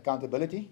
accountability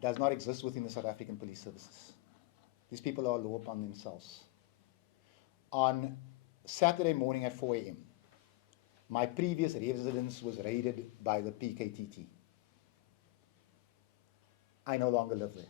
does not exist within the South African police services. These people are law upon themselves. On Saturday morning at 4 a.m., my previous residence was raided by the PKTT. I no longer live there.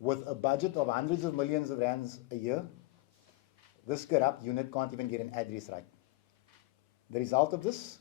With a budget of hundreds of millions of rands a year, this corrupt unit can't even get an address right. The result of this,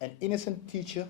an innocent teacher,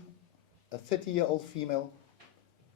a 30-year-old female,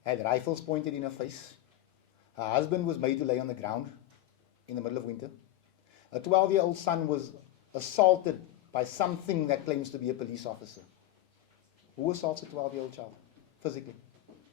had rifles pointed in her face. Her husband was made to lay on the ground in the middle of winter. A 12-year-old son was assaulted by something that claims to be a police officer. Who assaults a 12-year-old child physically?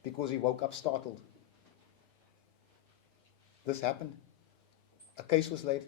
Because he woke up startled. This happened. A case was laid.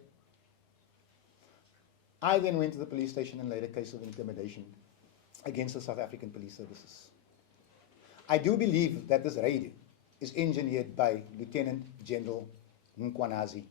I then went to the police station and laid a case of intimidation against the South African police services. I do believe that this raid is engineered by Lieutenant General Mkhwanazi,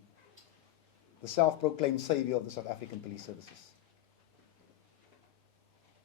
the self-proclaimed savior of the South African police services.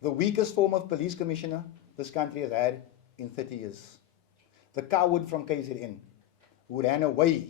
The weakest form of police commissioner this country has had in 30 years. The coward from KZN who ran away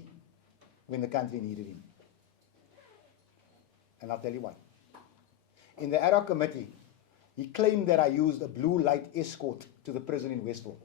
when the country needed him. And I'll tell you why. In the ad hoc committee, he claimed that I used a blue light escort to the prison in Westville.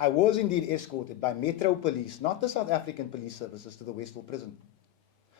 I was indeed escorted by Metro Police, not the South African police services, to the Westville prison,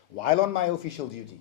while on my official duty.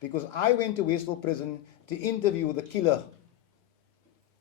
Because I went to Westville prison to interview the killer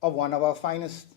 of one of our finest,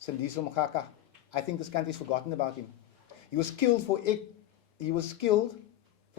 Sindiso Mkhaka. I think this country's forgotten about him. He was killed for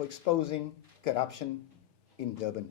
exposing corruption in Durban.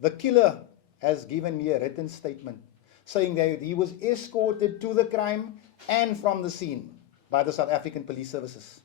The killer has given me a written statement saying that he was escorted to the crime and from the scene by the South African police services.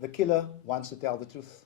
The killer wants to tell the truth.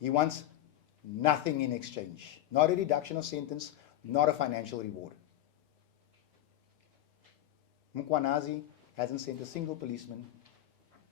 He wants nothing in exchange. Not a reduction of sentence, not a financial reward. Mkhwanazi hasn't sent a single policeman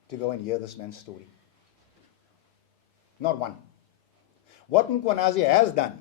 to go and hear this man's story. Not one. What Mkhwanazi has done,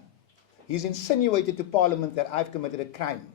he's insinuated to Parliament that I've committed a crime.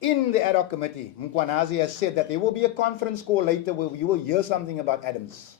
In the ad hoc committee, Mkhwanazi has said that there will be a conference call later where you will hear something about Adams.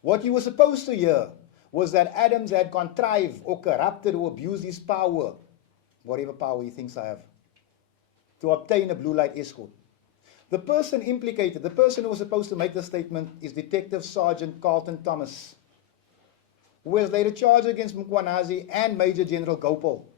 What you were supposed to hear was that Adams had contrived or corrupted or abused his power, whatever power he thinks I have, to obtain a blue light escort. The person implicated, the person who was supposed to make the statement, is Detective Sergeant Carlton Thomas, who has laid a charge against Mkhwanazi and Major General Gopal,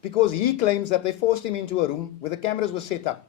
because he claims that they forced him into a room where the cameras were set up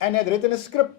and had written a script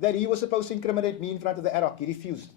that he was supposed to incriminate me in front of the ad hoc. He refused.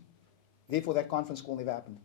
Therefore, that conference call never happened.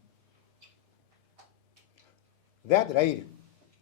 That raid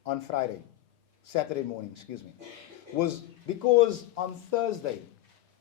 on Friday, Saturday morning, was because on Thursday,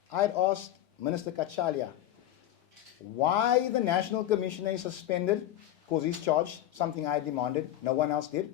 I had asked Minister Kachalya why the National Commissioner is suspended, because he's charged, something I demanded, no one else did.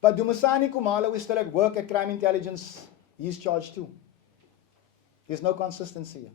But Dumisani Kumalo is still at work at Crime Intelligence, he's charged too. There's no consistency here.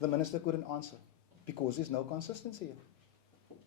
The minister couldn't answer, because there's no consistency here.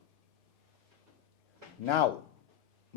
Now,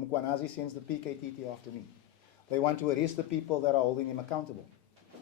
Mkhwanazi sends the PKTT after me. They want to arrest the people that are holding him accountable.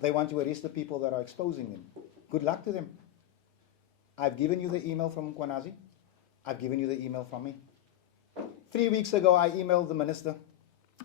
They want to arrest the people that are exposing him. Good luck to them. I've given you the email from Mkhwanazi. I've given you the email from me. 3 weeks ago, I emailed the minister,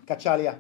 Kachalya,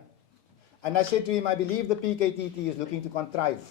and I said to him, I believe the PKTT is looking to contrive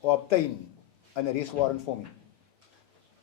or obtain an arrest warrant for me. I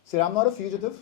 said, I'm not a fugitive,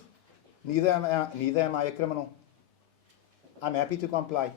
neither am I a criminal. I'm happy to comply.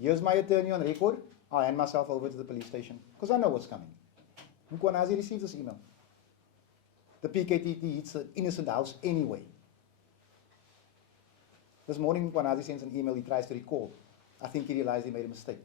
Here's my attorney on record. I'll hand myself over to the police station, because I know what's coming. Mkhwanazi received this email. The PKTT hits an innocent house anyway. This morning, Mkhwanazi sends an email he tries to recall. I think he realized he made a mistake.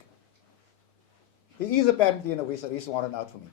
There is apparently an arrest warrant out for me.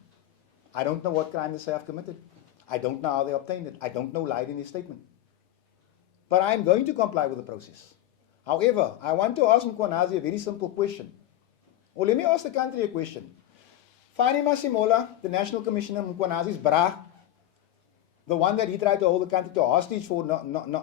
I don't know what crime they say I've committed. I don't know how they obtained it. I don't know lied in their statement. But I'm going to comply with the process. However, I want to ask Mkhwanazi a very simple question. Or let me ask the country a question. Fani Masemola, the National Commissioner, Mkhwanazi's bra, the one that he tried to hold the country to hostage for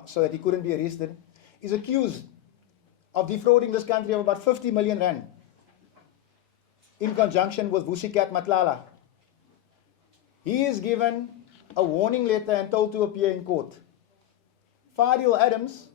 so that he couldn't be arrested, is accused of defrauding this country of about 50 million rand in conjunction with Vusikat Matlala. He is given a warning letter and told to appear in court. Fadiel Adams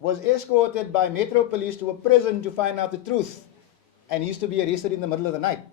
was escorted by Metro Police to a prison to find out the truth, and he used to be arrested in the middle of the night,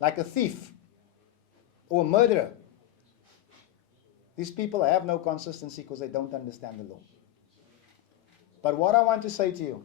like a thief or a murderer. These people have no consistency because they don't understand the law. But what I want to say to you,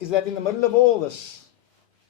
is that in the middle of all this,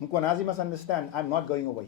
Mkhwanazi must understand, I'm not going away.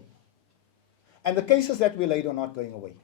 And the cases that we laid are not going away.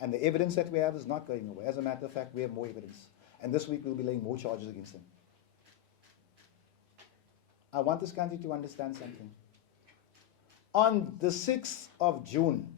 And the evidence that we have is not going away. As a matter of fact, we have more evidence. And this week we'll be laying more charges against him. I want this country to understand something. On the 6th of June,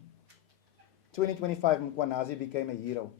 2025, Mkhwanazi became a hero.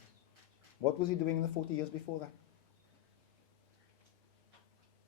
What was he doing in the 40 years before that?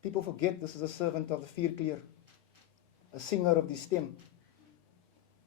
People forget this is a servant of the Vierkleur, a singer of the stem.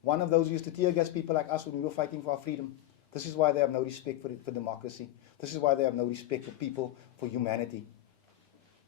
One of those who used to tear gas people like us when we were fighting for our freedom. This is why they have no respect for democracy. This is why they have no respect for people, for humanity.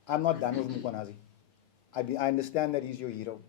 I'm not done with Mkhwanazi. I understand that he's your hero.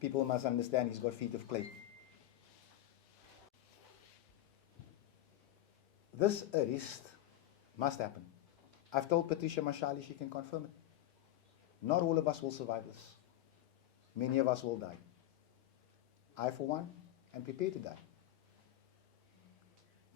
People must understand he's got feet of clay. This arrest must happen. I've told Patricia Mashali she can confirm it. Not all of us will survive this. Many of us will die. I, for one, am prepared to die.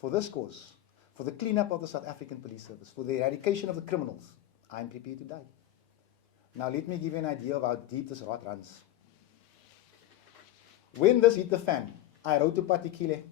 For this cause, for the cleanup of the South African Police Service, for the eradication of the criminals, I am prepared to die. Now let me give you an idea of how deep this rot runs. When this hit the fan, I wrote to Patikile.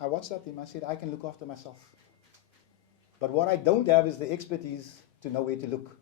I WhatsApped him. I said, I can look after myself. But what I don't have is the expertise to know where to look.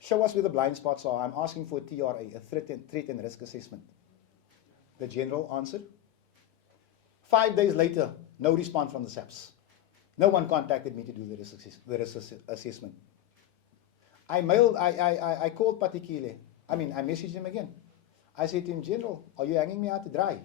Show us where the blind spots are. I'm asking for a TRA, a threat and risk assessment. The general answered. 5 days later, no response from the SAPS. No one contacted me to do the risk assessment. I called Patikile. I messaged him again. I said to him, General, are you hanging me out to dry?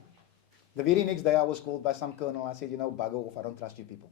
The very next day I was called by some colonel. I said, bugger off, I don't trust you people.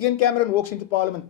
Ian Cameron walks into Parliament.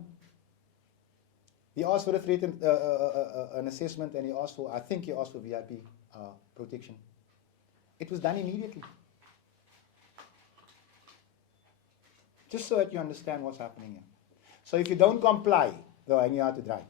He asked for a threat and, an assessment, and I think he asked for VIP protection. It was done immediately. Just so that you understand what's happening here. So if you don't comply, they'll hang you out to dry.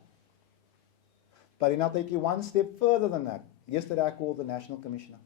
But then I'll take you one step further than that. Yesterday I called the National Commissioner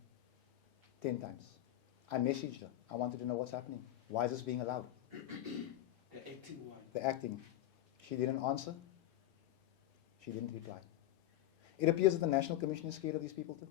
10 times. I messaged her. I wanted to know what's happening. Why is this being allowed? The acting one. The acting. She didn't answer. She didn't reply. It appears that the National Commission is scared of these people too.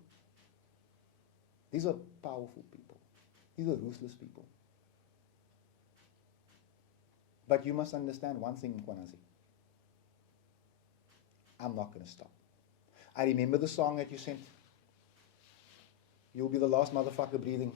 These are powerful people. These are ruthless people. But you must understand one thing, Mkhwanazi. I'm not going to stop. I remember the song that you sent. You'll be the last motherfucker breathing.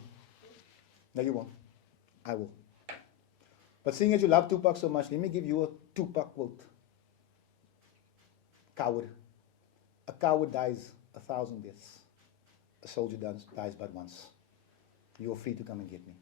No, you won't. I will. But seeing as you love Tupac so much, let me give you a Tupac quote. Coward. A coward dies 1,000 deaths. A soldier dies but once. You are free to come and get me.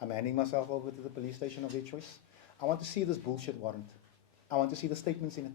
I'm handing myself over to the police station of their choice. I want to see this bullshit warrant. I want to see the statements in it.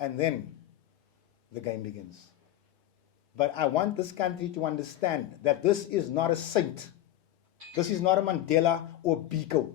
And then the game begins. But I want this country to understand that this is not a saint. This is not a Mandela or Biko.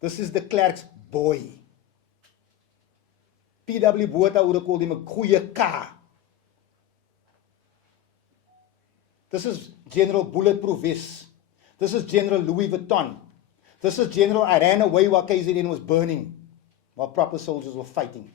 This is de Klerk's boy. P.W. Botha would have called him a goeie ka. This is General Bulletproof Vest. This is General Louis Vuitton. This is General I ran away while KZN was burning, while proper soldiers were fighting.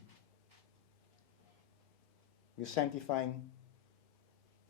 You're sanctifying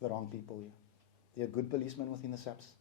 the wrong people here. There are good policemen within the SAPS.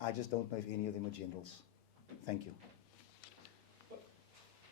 I just don't know if any of them are generals. Thank you.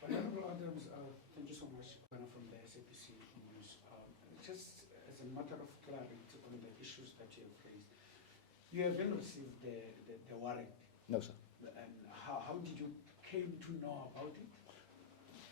Honorable Adams, thank you so much from the SAPC News. Just as a matter of clarity on the issues that you have raised, you haven't received the warrant. No, sir. And how did you came to know about it?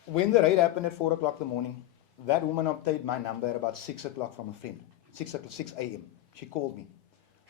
When the raid happened at 4 o'clock in the morning, that woman obtained my number at about 6 o'clock from a friend. 6 a.m. She called me.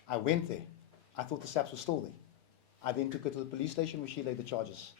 I went there. I thought the SAPS was still there. I then took her to the police station where she laid the charges.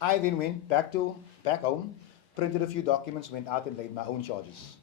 I then went back home, printed a few documents, went out and laid my own charges.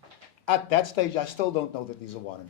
At that stage, I still don't know that there's a warrant.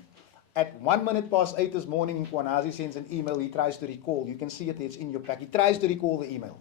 At 8:01 this morning, Mkhwanazi sends an email, he tries to recall. You can see it, it's in your pack. He tries to recall the email.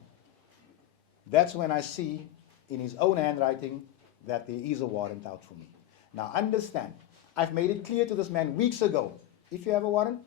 That's when I see in his own handwriting that there is a warrant out for me. Now understand, I've made it clear to this man weeks ago, if you have a warrant,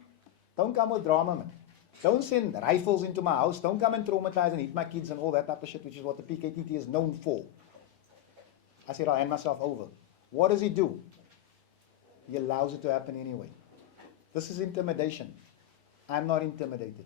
don't come with drama, man. Don't send rifles into my house. Don't come and traumatize and hit my kids and all that type of shit, which is what the PKTT is known for. I said, I'll hand myself over. What does he do? He allows it to happen anyway. This is intimidation. I'm not intimidated.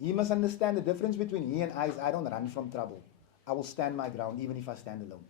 He must understand the difference between he and I is I don't run from trouble. I will stand my ground even if I stand alone.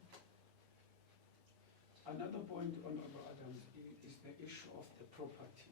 Another point, Honorable Adams, is the issue of the property.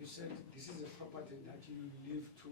You said this is a property that you used to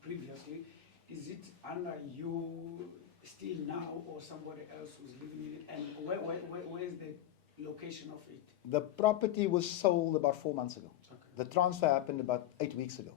previously. Is it under you still now or somebody else who's living in it? And where is the location of it? The property was sold about 4 months ago. Okay. The transfer happened about 8 weeks ago.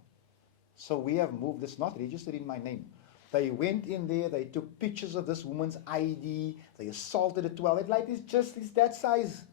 So we have moved, it's not registered in my name. They went in there, they took pictures of this woman's ID, they assaulted a 12. It like it's that size.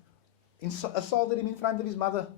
Assaulted him in front of his mother.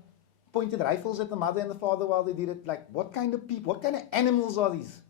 Pointed rifles at the mother and the father while they did it. Like, what kind of people, what kind of animals are these?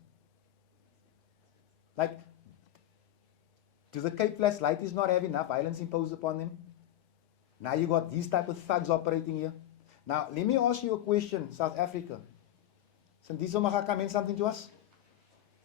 Like, do the Cape Flats Lighties not have enough violence imposed upon them? Now you got these type of thugs operating here. Now, let me ask you a question, South Africa. Sandiso Magaka meant something to us?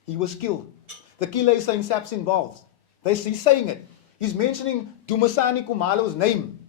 He was killed. The killer is saying SAPS involved. He's saying it. He's mentioning Dumisani Kumalo's name.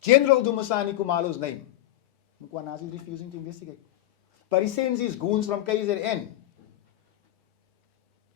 General Dumisani Kumalo's name. Mkhwanazi is refusing to investigate. But he sends his goons from KZN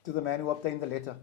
to the man who obtained the letter.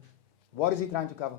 What is he trying to cover?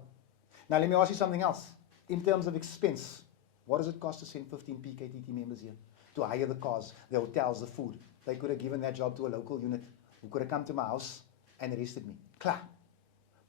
Now let me ask you something else. In terms of expense, what does it cost to send 15 PKTT members here? To hire the cars, the hotels, the food. They could have given that job to a local unit who could have come to my house and arrested me. Klar.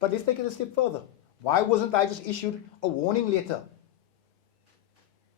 But let's take it a step further. Why wasn't I just issued a warning letter?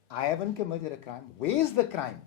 I haven't committed a crime. Where's the crime?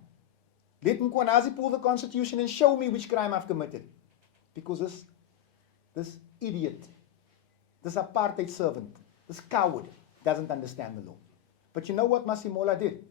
Let Mkhwanazi pull the constitution and show me which crime I've committed. Because this idiot, this apartheid servant, this coward doesn't understand the law. But you know what Masemola did?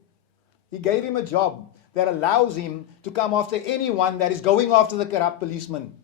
He gave him a job that allows him to come after anyone that is going after the corrupt policeman.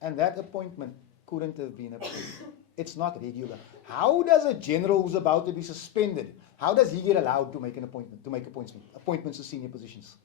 And that appointment couldn't have been approved. It's not regular. How does a general who's about to be suspended, how does he get allowed to make an appointment, to make appointments to senior positions?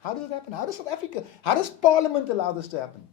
How does it happen? How does South Africa, how does Parliament allow this to happen?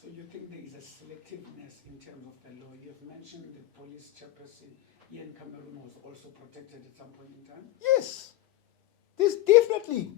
So you think there is a selectiveness in terms of the law? You have mentioned the police chairperson, Ian Cameron, was also protected at some point in time? Yes. There's definitely.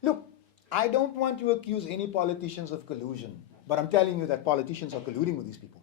Look, I don't want to accuse any politicians of collusion, but I'm telling you that politicians are colluding with these people.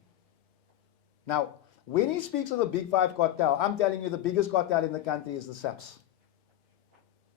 Now, when he speaks of a big five cartel, I'm telling you the biggest cartel in the country is the SAPS.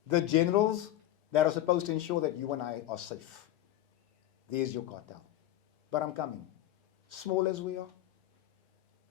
The generals that are supposed to ensure that you and I are safe. There's your cartel. But I'm coming. Small as we are,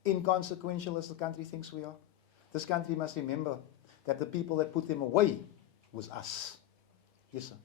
inconsequential as the country thinks we are, this country must remember that the people that put them away was us. Yes, sir.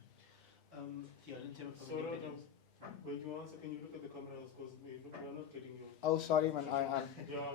When you answer, can you look at the camera? Because we're not getting you. Oh, sorry, man.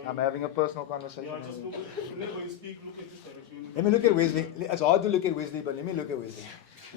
I'm having a personal conversation. Yeah, just look at, whenever you speak, look at this direction. Let me look at Wesley. It's hard to look at Wesley, but let me look at Wesley.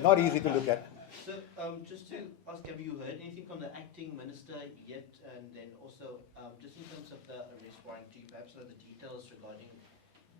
Not easy to look at. So, just to ask, have you heard anything from the acting minister yet? And then also, just in terms of the arrest warrant, do you perhaps know the details regarding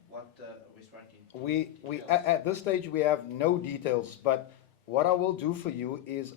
what the arrest warrant entails? At this stage, we have no details, but what I will do for you is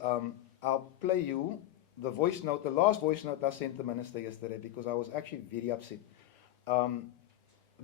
I'll play you the voice note, the last voice note I sent the minister yesterday, because I was actually very upset.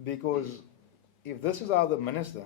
Because if this is how the minister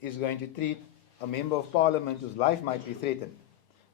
is going to treat a member of parliament whose life might be threatened,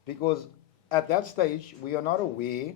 because at that stage we are not aware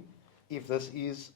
if this is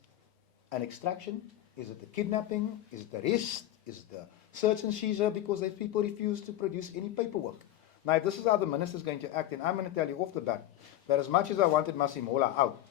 an extraction, is it a kidnapping, is it arrest, is it a search and seizure, because these people refuse to produce any paperwork. Now, if this is how the minister is going to act, then I'm going to tell you off the bat that as much as I wanted Masemola out,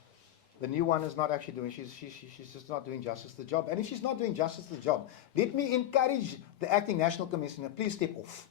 the new one is not actually doing, she's just not doing justice to the job. And if she's not doing justice to the job, let me encourage the acting national commissioner, please step off.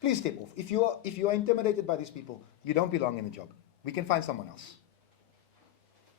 Please step off. If you are intimidated by these people, you don't belong in the job. We can find someone else.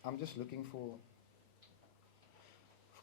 I'm just looking for...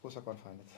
course I can't find it.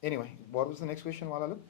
Anyway, what was the next question while I look?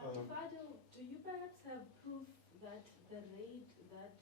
Fadiel, do you perhaps have proof that the raid that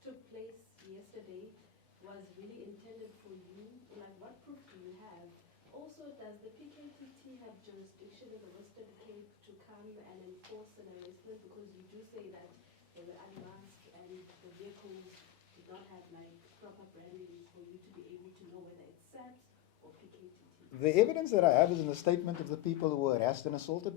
took place yesterday was really intended for you? Like, what proof do you have? Also, does the PKTT have jurisdiction in the Western Cape to come and enforce an arrestment? Because you do say that they were unmasked and the vehicles did not have like proper branding for you to be able to know whether it's SAPS or PKTT. The evidence that I have is in the statement of the people who were harassed and assaulted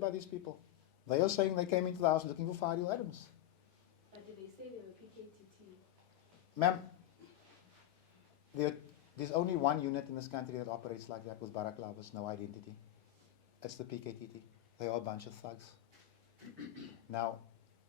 by these people. They are saying they came into the house looking for Fadiel Adams. But did they say they were PKTT? Ma'am, there's only one unit in this country that operates like that with balaclavas, no identity. It's the PKTT. They are a bunch of thugs. Now,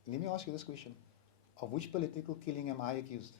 let me ask you this question. Of which political killing am I accused?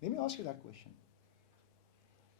Let me ask you that question.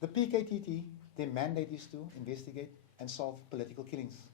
The PKTT, their mandate is to investigate and solve political killings.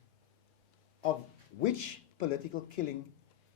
Of which political killing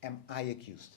am I accused?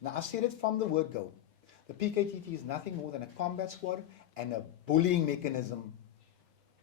Now, I said it from the word go. The PKTT is nothing more than a combat squad and a bullying mechanism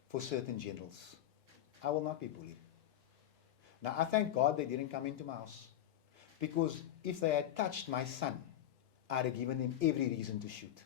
for certain generals. I will not be bullied. Now, I thank God they didn't come into my house, because if they had touched my son, I'd have given them every reason to shoot.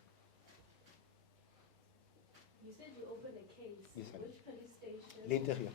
You said you opened a case. Yes, I did. Which police station? Lentegeur.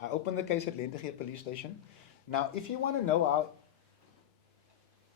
I opened the case at Lentegeur police station. Now, if you want to know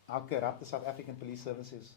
how corrupt the South African police service is,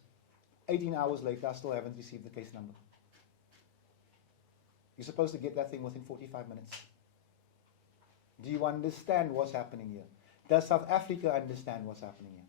18 hours later, I still haven't received the case number. You're supposed to get that thing within 45 minutes. Do you understand what's happening here? Does South Africa understand what's happening here?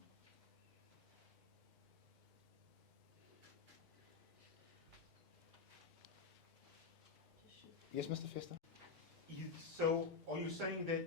Yes, Mr. Fester? So, are you saying that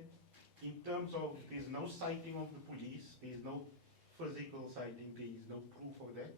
in terms of there's no sighting of the police, there's no physical sighting, there is no proof of that,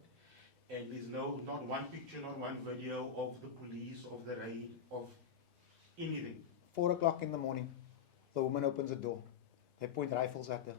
and there's not one picture, not one video of the police, of the raid, of anything? 4 o'clock in the morning, the woman opens the door. They point rifles at her.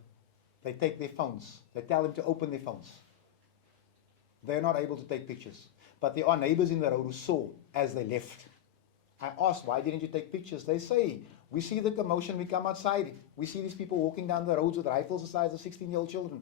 They take their phones. They tell them to open their phones. They're not able to take pictures. But there are neighbors in the road who saw as they left. I asked, why didn't you take pictures? They say, we see the commotion, we come outside. We see these people walking down the roads with rifles the size of 16-year-old children.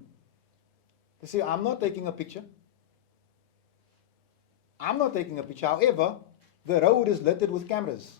They say, I'm not taking a picture. I'm not taking a picture. However, the road is littered with cameras.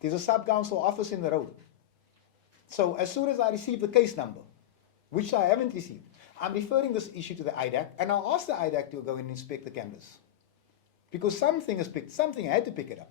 There's a sub-council office in the road. So as soon as I receive the case number, which I haven't received, I'm referring this issue to the IDAC, and I'll ask the IDAC to go and inspect the cameras. Because something had to pick it up.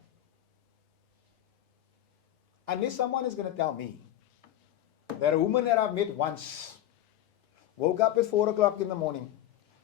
Unless someone is going to tell me that a woman that I've met once woke up at 4 o'clock in the morning,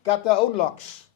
cut her own locks,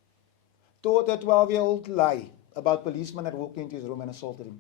told a 12-year-old lie about policemen that walked into his room and assaulted him.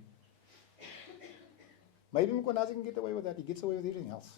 Maybe Mkhwanazi can get away with that. He gets away with everything else.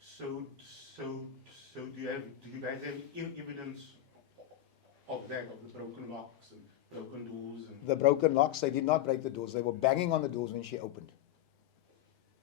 So do you guys have evidence of that, of the broken locks and broken doors? And The broken locks, they did not break the doors. They were banging on the doors when she opened.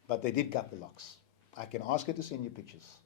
But they did cut the locks. I can ask her to send you pictures.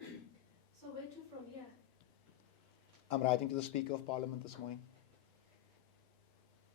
So where to from here? I'm writing to the Speaker of Parliament this morning.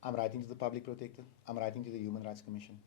I'm writing to the Public Protector. I'm writing to the Human Rights Commission.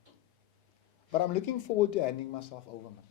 But I'm looking forward to handing myself over, man.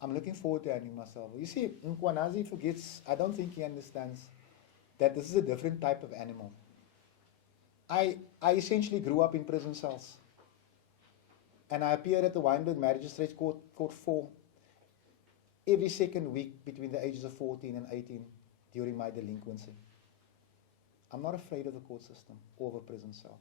I'm looking forward to handing myself over. You see, Mkhwanazi forgets, I don't think he understands that this is a different type of animal. I essentially grew up in prison cells. And I appeared at the Wynberg Magistrates Court 4 every second week between the ages of 14 and 18 during my delinquency. I'm not afraid of the court system, or of a prison cell,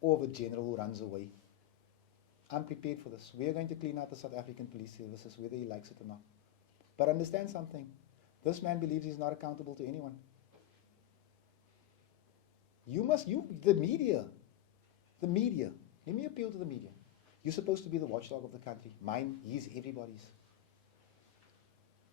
or of a general who runs away. I'm prepared for this. We are going to clean out the South African police services, whether he likes it or not. But understand something. This man believes he's not accountable to anyone. The media, let me appeal to the media. You're supposed to be the watchdog of the country. Mine, his, everybody's.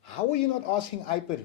How are you not asking IPER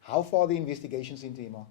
how far the investigations into him are?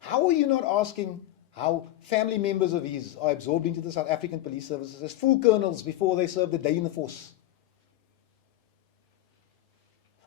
How are you not asking how family members of his are absorbed into the South African police services as full colonels before they serve the day in the force?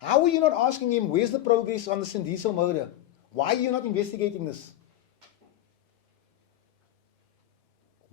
How are you not asking him, where's the progress on the Sindiso murder? Why are you not investigating this?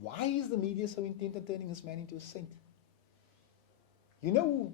Why is the media so intent on turning this man into a saint? You know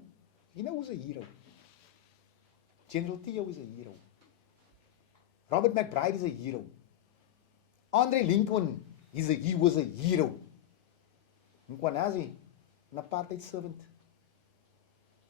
who's a hero? General Theo is a hero. Robert McBride is a hero. Andre Lincoln, he was a hero. Mkhwanazi, an apartheid servant.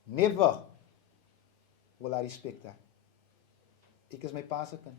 Never will I respect that. Ek is my pa se kind.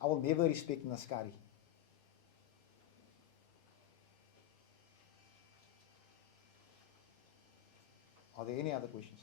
I will never respect an askari. Are there any other questions?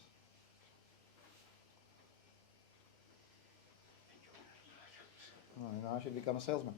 Oh, now I should become a salesman.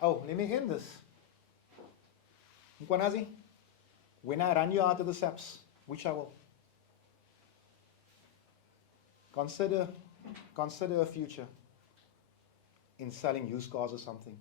Oh, let me end this. Mkhwanazi, when I run you out of the SAPS, which I will, consider a future in selling used cars or something.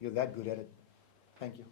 You're that good at it. Thank you.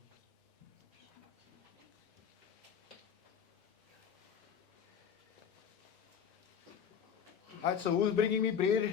Alright, so who's bringing me bread,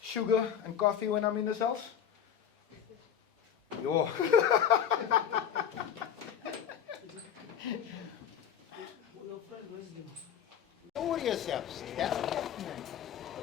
sugar, and coffee when I'm in this house? Yo. Don't worry, SAPS.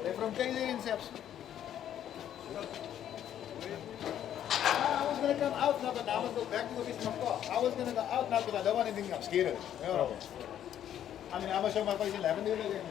They're from KZN SAPS. I was going to come out now, but now I must go back to the business car. I was going to go out now because I don't want anything. I'm scared of it. You know? I mean, I'm going to show my face in lavender again.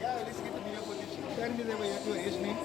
Yeah, let's get the video footage. Apparently they were here to arrest me.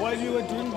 While you were doing the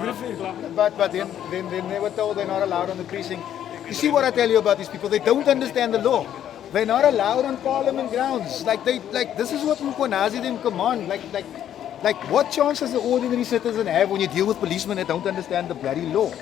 briefing. But then they were told they're not allowed on the precinct. You see what I tell you about these people? They don't understand the law. They're not allowed on parliament grounds. Like this is what Mkhwanazi them command. Like what chance does the ordinary citizen have when you deal with policemen that don't understand the bloody law?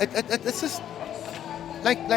It's just like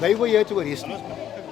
they were here to arrest me.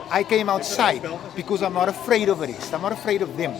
I came outside because I'm not afraid of arrest. I'm not afraid of them.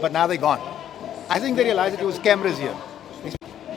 But now they're gone. I think they realized that there was cameras here.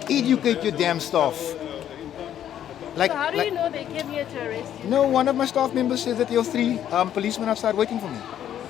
Educate your damn staff. So how do you know they came here to arrest you? No, one of my staff members said that there were 3 policemen outside waiting for me.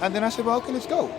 And then I said, well, okay, let's go.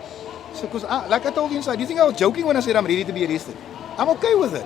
So, because like I told you inside, do you think I was joking when I said I'm ready to be arrested? I'm okay with it.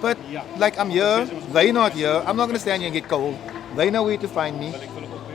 But like I'm here, they're not here. I'm not going to stand here and get cold. They know where to find me.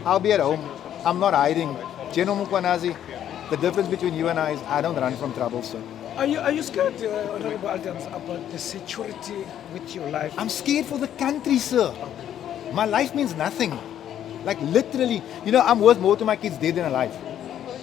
I'll be at home. I'm not hiding. General Mkhwanazi, the difference between you and I is I don't run from trouble, sir. Are you scared, Honorable Adams, about the security with your life? I'm scared for the country, sir. My life means nothing. Like literally, I'm worth more to my kids dead than alive.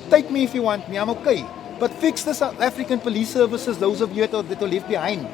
Take me if you want me, I'm okay. But fix the South African police services, those of you that are left behind.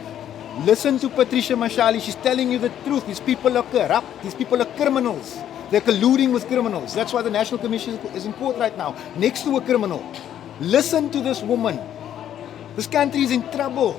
Listen to Patricia Mashali, she's telling you the truth. These people are corrupt, these people are criminals. They're colluding with criminals. That's why the National Commission is in court right now, next to a criminal. Listen to this woman. This country is in trouble.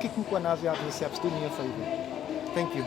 Kick Mkhwanazi out of the SAPS, do me a favor. Thank you.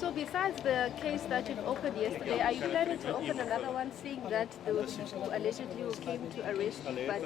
So besides the case that you've opened yesterday, are you planning to open another one, seeing that there were people allegedly who came to arrest you but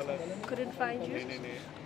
couldn't find you?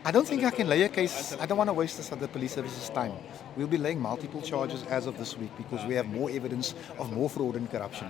I don't think I can lay a case. I don't want to waste the police services time. We'll be laying multiple charges as of this week because we have more evidence of more fraud and corruption.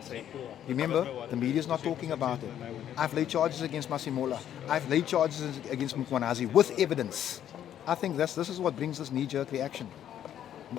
Remember, the media is not talking about it. I've laid charges against Masemola. I've laid charges against Mkhwanazi with evidence. I think this is what brings this knee-jerk reaction.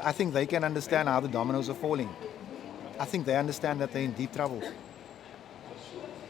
I think they can understand how the dominoes are falling. I think they understand that they're in deep trouble.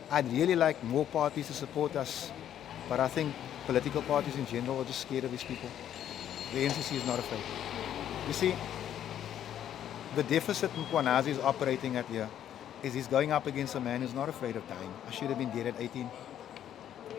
I'd really like more parties to support us, but I think political parties in general are just scared of these people. The NCC is not afraid. You see, the deficit Mkhwanazi is operating at here is he's going up against a man who's not afraid of dying. I should have been dead at 18.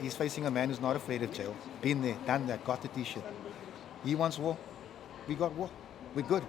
He's facing a man who's not afraid of jail. Been there, done that, got the t-shirt. He wants war. We got war. We're good.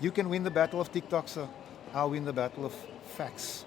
You can win the battle of TikTok, sir. I'll win the battle of facts.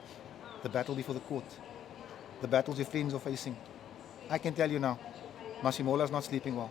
The battle before the court. The battles your friends are facing. I can tell you now, Masemola's not sleeping well.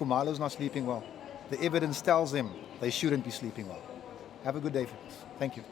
Kumalo's not sleeping well. The evidence tells them they shouldn't be sleeping well. Have a good day, folks. Thank you.